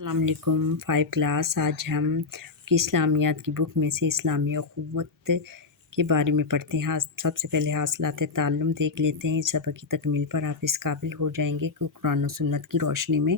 السلام علیکم 5 کلاس۔ آج ہم کی اسلامیات کی بک میں سے اسلامی اخوت کے بارے میں پڑھتے ہیں۔ سب سے پہلے حاصلات تعلم دیکھ لیتے ہیں۔ سبق کی تکمیل پر آپ اس قابل ہو جائیں گے کہ قرآن و سنت کی روشنی میں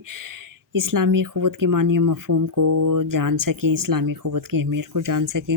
اسلامی اخوت کے معنی و مفہوم کو جان سکیں، اسلامی اخوت کی اہمیت کو جان سکیں،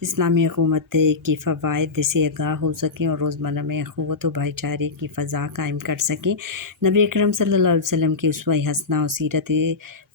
اسلامی اخوت کے فوائد سے آگاہ ہو سکیں اور روزمرہ میں اخوت و بھائی چارے کی فضا قائم کر سکیں۔ نبی اکرم صلی اللہ علیہ وسلم کی اسوہ حسنہ و سیرت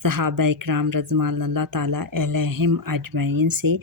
صحابہ اکرام رضوان اللہ تعالیٰ علیہم اجمعین سے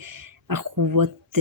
اخوت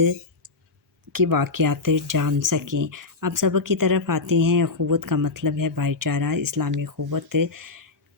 کے واقعات جان سکیں۔ اب سبق کی طرف آتے ہیں۔ اخوت کا مطلب ہے بھائی چارہ۔ اسلامی اخوت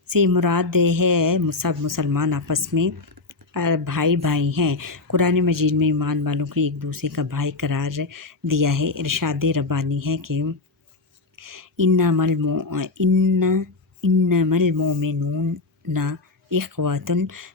سے مراد ہے سب مسلمان آپس میں بھائی بھائی ہیں۔ قرآن مجید میں ایمان والوں کو ایک دوسرے کا بھائی قرار دیا ہے۔ ارشاد ربانی ہے کہ انما المؤمنون اخوۃ،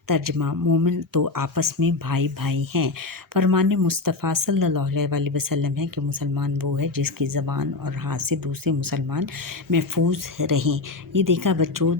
ترجمہ مومن تو آپس میں بھائی بھائی ہیں۔ فرمان مصطفیٰ صلی اللہ علیہ وسلم ہے کہ مسلمان وہ ہے جس کی زبان اور ہاتھ سے دوسرے مسلمان محفوظ رہیں۔ یہ دیکھا بچوں،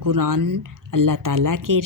قرآن اللہ تعالیٰ کے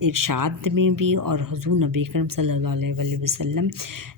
ارشاد میں بھی اور حضور نبی اکرم صلی اللہ علیہ وسلم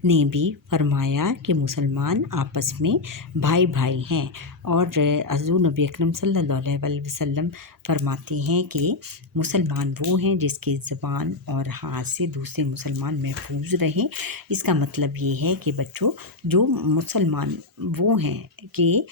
نے بھی فرمایا کہ مسلمان آپس میں بھائی بھائی ہیں، اور حضور نبی اکرم صلی اللہ علیہ وسلم فرماتے ہیں کہ مسلمان وہ ہیں جس کی زبان اور ہاتھ سے دوسرے مسلمان محفوظ رہیں۔ اس کا مطلب یہ ہے کہ بچوں، جو مسلمان وہ ہیں کہ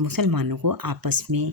مسلمانوں کو آپس میں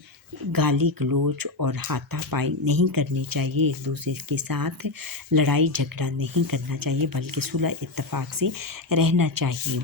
گالی گلوچ اور ہاتھا پائی نہیں کرنی چاہیے، ایک دوسرے کے ساتھ لڑائی جھگڑا نہیں کرنا چاہیے، بلکہ صلح اتفاق سے رہنا چاہیے۔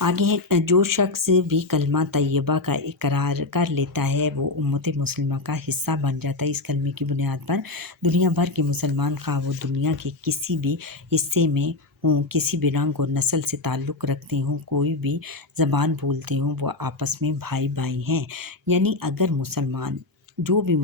آگے ہے، جو شخص بھی کلمہ طیبہ کا اقرار کر لیتا ہے وہ امت مسلمہ کا حصہ بن جاتا ہے۔ اس کلمے کی بنیاد پر دنیا بھر کے مسلمان، خواہ وہ دنیا کے کسی بھی حصے میں ہوں، کسی بھی رنگ اور نسل سے تعلق رکھتے ہوں، کوئی بھی زبان بولتے ہوں، وہ آپس میں بھائی بھائی ہیں۔ یعنی اگر مسلمان جو بھی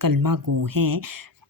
کلمہ گو ہیں،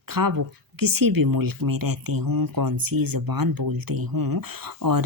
خواہ وہ کسی بھی ملک میں رہتے ہوں، کون سی زبان بولتے ہوں، اور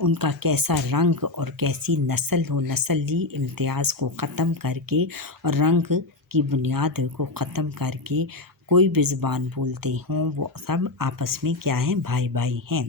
ان کا کیسا رنگ اور کیسی نسل ہو، نسلی امتیاز کو ختم کر کے اور رنگ کی بنیاد کو ختم کر کے کوئی بھی زبان بولتے ہوں، وہ سب آپس میں کیا ہیں؟ بھائی بھائی ہیں۔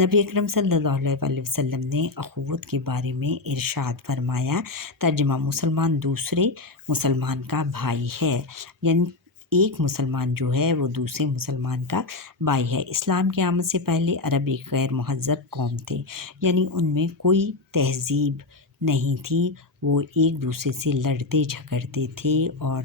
نبی اکرم صلی اللہ علیہ وسلم نے اخوت کے بارے میں ارشاد فرمایا، ترجمہ مسلمان دوسرے مسلمان کا بھائی ہے، یعنی ایک مسلمان جو ہے وہ دوسرے مسلمان کا بھائی ہے۔ اسلام کی آمد سے پہلے عرب ایک غیر مہذب قوم تھے، یعنی ان میں کوئی تہذیب نہیں تھی، وہ ایک دوسرے سے لڑتے جھگڑتے تھے اور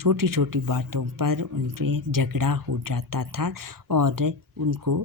چھوٹی چھوٹی باتوں پر ان پہ جھگڑا ہو جاتا تھا، اور ان کو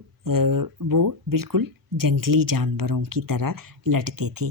وہ بالکل جنگلی جانوروں کی طرح لڑتے تھے۔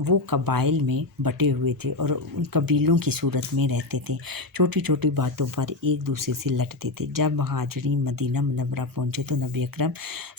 وہ قبائل میں بٹے ہوئے تھے اور ان قبیلوں کی صورت میں رہتے تھے، چھوٹی چھوٹی باتوں پر ایک دوسرے سے لڑتے تھے۔ جب مہاجرین مدینہ منورہ پہنچے تو نبی اکرم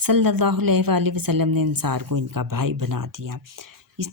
صلی اللہ علیہ وسلم نے انصار کو ان کا بھائی بنا دیا۔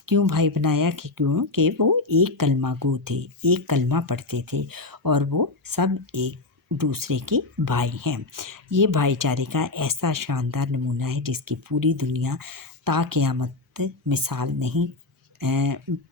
کیوں بھائی بنایا؟ کیونکہ وہ ایک کلمہ گو تھے، ایک کلمہ پڑھتے تھے، اور وہ سب ایک دوسرے کے بھائی ہیں۔ یہ بھائی چارے کا ایسا شاندار نمونہ ہے جس کی پوری دنیا تا قیامت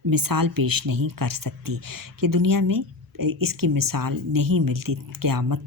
مثال پیش نہیں کر سکتی، کہ دنیا میں اس کی مثال نہیں ملتی قیامت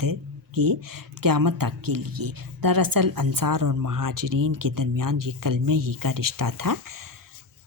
تک کے لیے۔ دراصل انصار اور مہاجرین کے درمیان یہ کلمے ہی کا رشتہ تھا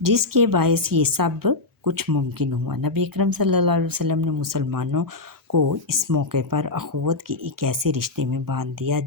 جس کے باعث یہ سب کچھ ممکن ہوا۔ نبی اکرم صلی اللہ علیہ وسلم نے مسلمانوں کو اس موقع پر اخوت کے ایک ایسے رشتے میں باندھ دیا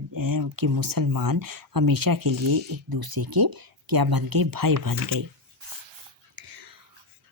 کہ مسلمان ہمیشہ کے لیے ایک دوسرے کے کیا بن گئے؟ بھائی بن گئے۔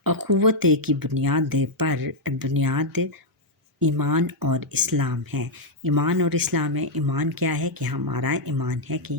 اخوت کی بنیاد ایمان اور اسلام ہے۔ ایمان اور اسلام ہے۔ ایمان کیا ہے؟ کہ ہمارا ایمان ہے کہ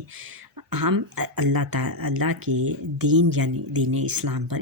ہم اللہ کے دین یعنی دین اسلام پر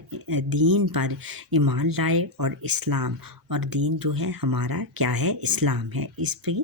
ایمان لائے، اور اسلام اور دین جو ہے ہمارا کیا ہے؟ اسلام ہے۔ اس کی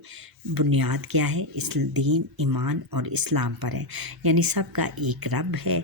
بنیاد کیا ہے؟ اس دین، ایمان اور اسلام پر ہے، یعنی سب کا ایک رب ہے،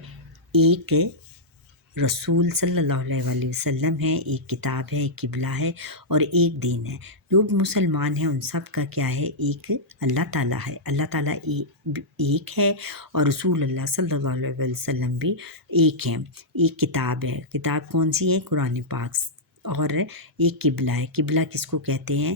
ایک رسول صلی اللہ علیہ وسلم ہے، ایک کتاب ہے، ایک قبلہ ہے اور ایک دین ہے۔ جو مسلمان ہیں ان سب کا کیا ہے؟ ایک اللہ تعالیٰ ہے، اللہ تعالیٰ ایک ہے، اور رسول اللہ صلی اللہ علیہ وسلم بھی ایک ہیں۔ ایک کتاب ہے، کتاب کون سی ہے؟ قرآن پاک، اور ایک قبلہ ہے۔ قبلہ کس کو کہتے ہیں؟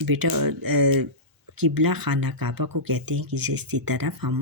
بیٹا قبلہ خانہ کعبہ کو کہتے ہیں کہ جس کی طرف ہم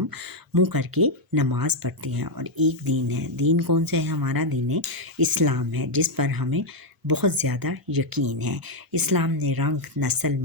منہ کر کے نماز پڑھتے ہیں، اور ایک دین ہے۔ دین کون سا ہے؟ ہمارا دین اسلام ہے، جس پر ہمیں بہت زیادہ یقین ہے۔ اسلام نے رنگ، نسل،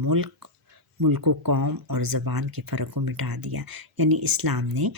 ملک و قوم اور زبان کے فرق کو مٹا دیا، یعنی اسلام نے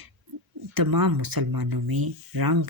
تمام مسلمانوں میں رنگ،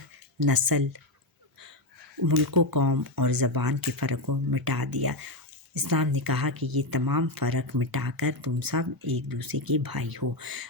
نسل، ملک و قوم اور زبان کے فرق کو مٹا دیا۔ اسلام نے کہا کہ یہ تمام فرق مٹا کر تم سب ایک دوسرے کے بھائی ہو۔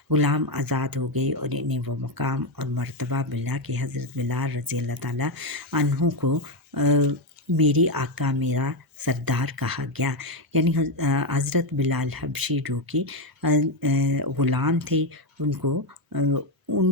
غلام آزاد ہو گئے اور انہیں وہ مقام اور مرتبہ ملا کہ حضرت بلال رضی اللہ تعالیٰ عنہ کو میری آقا، میرا سردار کہا گیا، یعنی حضرت بلال حبشی جو کہ غلام تھے، ان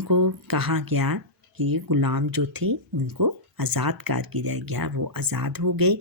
کو کہا گیا کہ یہ غلام جو تھے ان کو آزاد کر دیا گیا، وہ آزاد ہو گئے،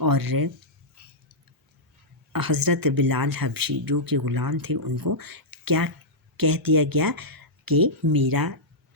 اور حضرت بلال حبشی جو کہ غلام تھے ان کو کیا کہہ دیا گیا کہ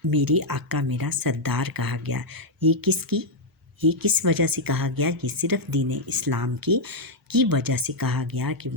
میری آقا، میرا سردار کہا گیا۔ یہ کس وجہ سے کہا گیا؟ کہ صرف دین اسلام کی وجہ سے کہا گیا کہ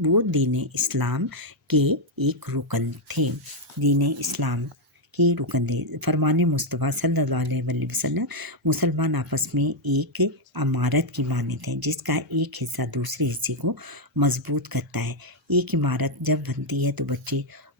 وہ دین اسلام کے ایک رکن تھے، دین اسلام کے رکن تھے۔ فرمان مصطفیٰ صلی اللہ علیہ وسلم، مسلمان آپس میں ایک عمارت کی مانند ہیں جس کا ایک حصہ دوسرے حصے کو مضبوط کرتا ہے۔ ایک عمارت جب بنتی ہے تو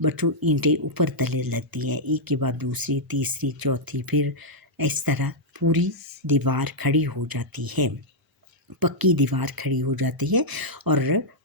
بچوں اینٹیں اوپر تلے لگتی ہیں، ایک کے بعد دوسری، تیسری، چوتھی، پھر اس طرح پوری دیوار کھڑی ہو جاتی ہے، پکی دیوار کھڑی ہو جاتی ہے۔ اور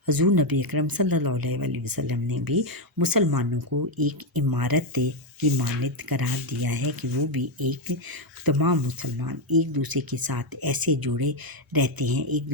حضور نبی اکرم صلی اللہ علیہ وسلم نے بھی مسلمانوں کو ایک عمارت کی مانند قرار دیا ہے کہ وہ بھی تمام مسلمان ایک دوسرے کے ساتھ ایسے جڑے رہتے ہیں، ایک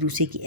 دوسرے کی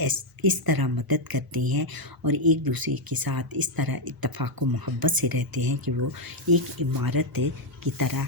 اس طرح مدد کرتے ہیں، اور ایک دوسرے کے ساتھ اس طرح اتفاق و محبت سے رہتے ہیں کہ وہ ایک عمارت کی طرح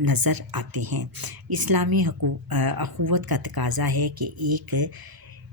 نظر آتے ہیں۔ اسلامی اخوت کا تقاضا ہے کہ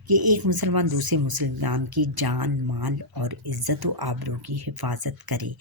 ایک مسلمان دوسرے مسلمان کی جان، مال اور عزت و آبرو کی حفاظت کرے،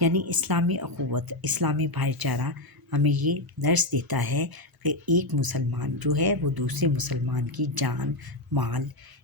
یعنی اسلامی اخوت، اسلامی بھائی چارہ ہمیں یہ درس دیتا ہے کہ ایک مسلمان جو ہے وہ دوسرے مسلمان کی جان، مال،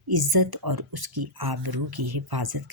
عزت اور اس کی آبرو کی حفاظت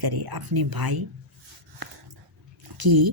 کرے، اپنے بھائی کی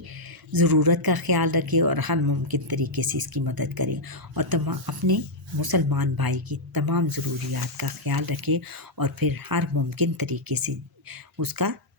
ضرورت کا خیال رکھے اور ہر ممکن طریقے سے اس کی مدد کرے، اور اپنے مسلمان بھائی کی تمام ضروریات کا خیال رکھے، اور پھر ہر ممکن طریقے سے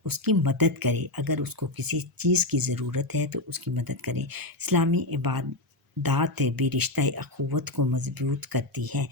اس کی مدد کرے۔ اگر اس کو کسی چیز کی ضرورت ہے تو اس کی مدد کرے۔ اسلامی عبادات بھی رشتہ اخوت کو مضبوط کرتی ہے۔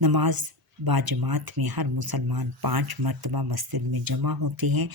نماز باجماعت میں ہر مسلمان 5 مرتبہ مسجد میں جمع ہوتے ہیں۔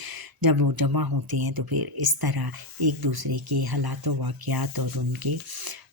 جب وہ جمع ہوتے ہیں تو پھر اس طرح ایک دوسرے کے حالات و واقعات اور ان کے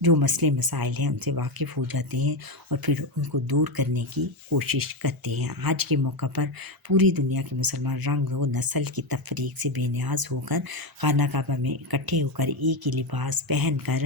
جو مسئلے مسائل ہیں ان سے واقف ہو جاتے ہیں، اور پھر ان کو دور کرنے کی کوشش کرتے ہیں۔ حج کے موقع پر پوری دنیا کے مسلمان رنگ و نسل کی تفریق سے بے نیاز ہو کر خانہ کعبہ میں اکٹھے ہو کر ایک ہی لباس پہن کر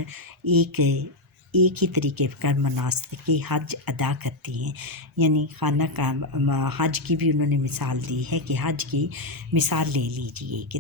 ایک ہی طریقے کا مناسک حج ادا کرتی ہیں، یعنی خانہ کعبہ حج کی بھی انہوں نے مثال دی ہے کہ حج کی مثال لے لیجئے کہ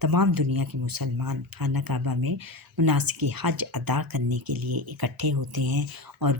تمام دنیا کے مسلمان خانہ کعبہ میں مناسک حج ادا کرنے کے لیے اکٹھے ہوتے ہیں، اور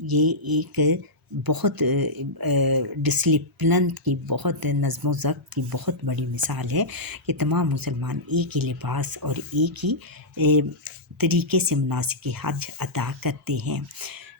یہ ایک بہت ڈسپلن کی، بہت نظم و ضبط کی بہت بڑی مثال ہے کہ تمام مسلمان ایک ہی لباس اور ایک ہی طریقے سے مناسک حج ادا کرتے ہیں۔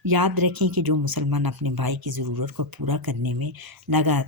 یاد رکھیں کہ جو مسلمان اپنے بھائی کی ضرورت کو پورا کرنے میں لگا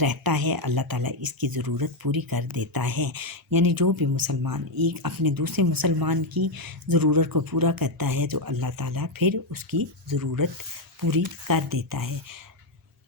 رہتا ہے، اللہ تعالیٰ اس کی ضرورت پوری کر دیتا ہے، یعنی جو بھی مسلمان اپنے دوسرے مسلمان کی ضرورت کو پورا کرتا ہے تو اللہ تعالیٰ پھر اس کی ضرورت پوری کر دیتا ہے۔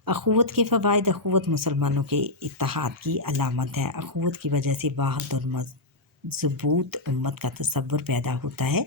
اخوت کے فوائد۔ اخوت مسلمانوں کے اتحاد کی علامت ہے۔ اخوت کی وجہ سے واحد اور مضبوط امت کا تصور پیدا ہوتا ہے۔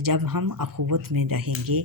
جب ہم اخوت میں رہیں گے،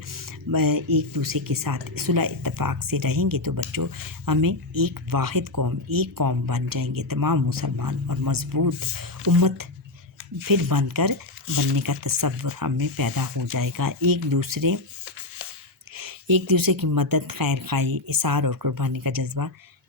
ایک دوسرے کے ساتھ صلح اتفاق سے رہیں گے تو بچوں ہمیں ایک واحد قوم بن جائیں گے، تمام مسلمان، اور مضبوط امت پھر بننے کا تصور ہم میں پیدا ہو جائے گا۔ ایک دوسرے کی مدد، خیر خواہی، اثار اور قربانی کا جذبہ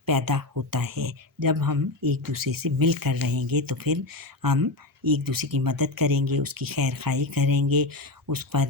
پیدا ہوتا ہے۔ جب ہم ایک دوسرے سے مل کر رہیں گے تو پھر ہم ایک دوسرے کی مدد کریں گے، اس کی خیر خواہی کریں گے، اس پر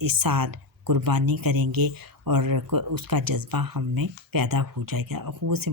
اثار قربانی کریں گے، اور اس کا جذبہ ہم میں پیدا ہو جائے گا۔ اخوت سے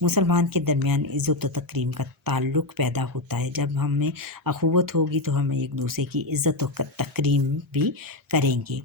مسلمان کے درمیان عزت و تکریم کا تعلق پیدا ہوتا ہے۔ جب ہم میں اخوت ہوگی تو ہم ایک دوسرے کی عزت و تکریم بھی کریں گے۔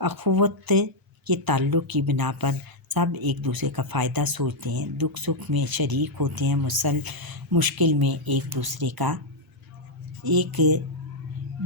اخوت کے تعلق کی بنا پر سب ایک دوسرے کا فائدہ سوچتے ہیں، دکھ سکھ میں شریک ہوتے ہیں، مشکل میں ایک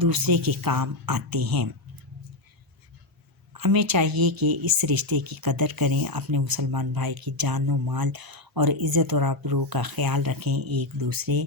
دوسرے کے کام آتے ہیں۔ ہمیں چاہیے کہ اس رشتے کی قدر کریں، اپنے مسلمان بھائی کی جان و مال اور عزت اور آبرو کا خیال رکھیں، ایک دوسرے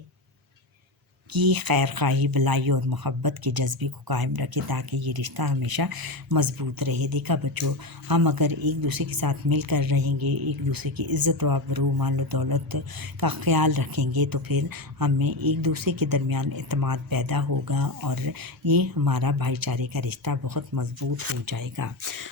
کی خیر خواہی، بلائی اور محبت کے جذبے کو قائم رکھیں تاکہ یہ رشتہ ہمیشہ مضبوط رہے۔ دیکھا بچوں، ہم اگر ایک دوسرے کے ساتھ مل کر رہیں گے، ایک دوسرے کی عزت و آبرو، مال و دولت کا خیال رکھیں گے تو پھر ہم میں ایک دوسرے کے درمیان اعتماد پیدا ہوگا اور یہ ہمارا بھائی چارے کا رشتہ بہت مضبوط ہو جائے گا۔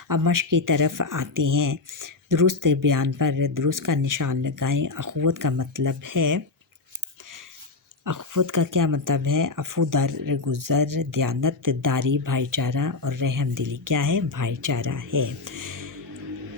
اب مشق کی طرف آتے ہیں۔ درست بیان پر درست کا نشان لگائیں۔ اخوت کا کیا مطلب ہے؟ عفو، درگزر، دیانت داری، بھائی چارہ اور رحم دلی کیا ہے؟ بھائی چارہ ہے۔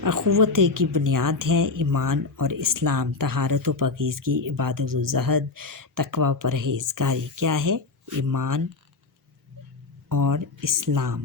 اخوت کی بنیاد ہے ایمان اور اسلام، طہارت و پاکیزگی، عبادت و زہد، تقوی و پرہیزگاری کیا ہے؟ ایمان اور اسلام۔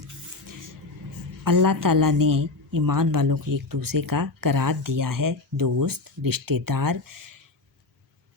اللہ تعالیٰ نے ایمان والوں کو ایک دوسرے کا قرار دیا ہے، دوست، رشتہ دار،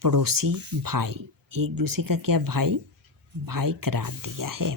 پڑوسی، بھائی، ایک دوسرے کا کیا؟ بھائی قرار دیا ہے۔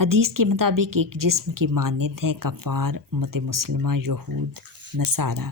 حدیث کے مطابق ایک جسم کی مانند ہے کفار، امت مسلمہ، یہود، نصارہ۔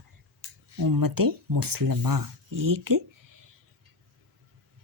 امت مسلمہ ایک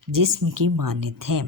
جسم کی مانند ہے۔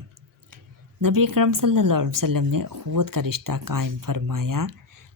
نبی اکرم صلی اللہ علیہ وسلم نے اخوت کا رشتہ قائم فرمایا،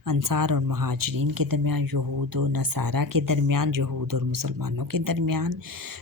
انصار اور مہاجرین کے درمیان، یہود و نصارہ کے درمیان، یہود اور مسلمانوں کے درمیان،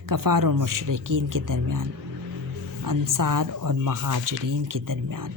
کفار اور مشرکین کے درمیان، انصار اور مہاجرین کے درمیان۔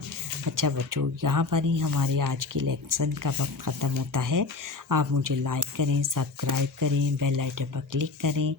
اچھا بچوں، یہاں پر ہی ہمارے آج کی لیکچر کا وقت ختم ہوتا ہے۔ آپ مجھے لائک کریں، سبسکرائب کریں، بیل آئیکن پر کلک کریں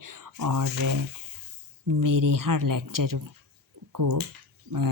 اور میرے ہر لیکچر کو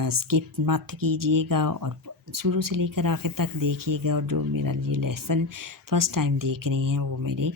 اسکپ مت کیجیے گا اور شروع سے لے کر آخر تک دیکھیے گا، اور جو میرا یہ لیسن فرسٹ ٹائم دیکھ رہے ہیں وہ میرے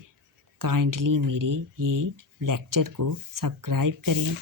یہ لیکچر کو سبسکرائب کریں۔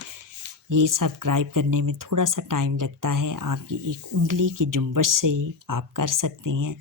یہ سبسکرائب کرنے میں تھوڑا سا ٹائم لگتا ہے، آپ کی ایک انگلی کی جنبش سے ہی آپ کر سکتے ہیں۔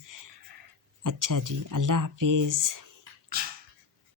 اچھا جی، اللہ حافظ۔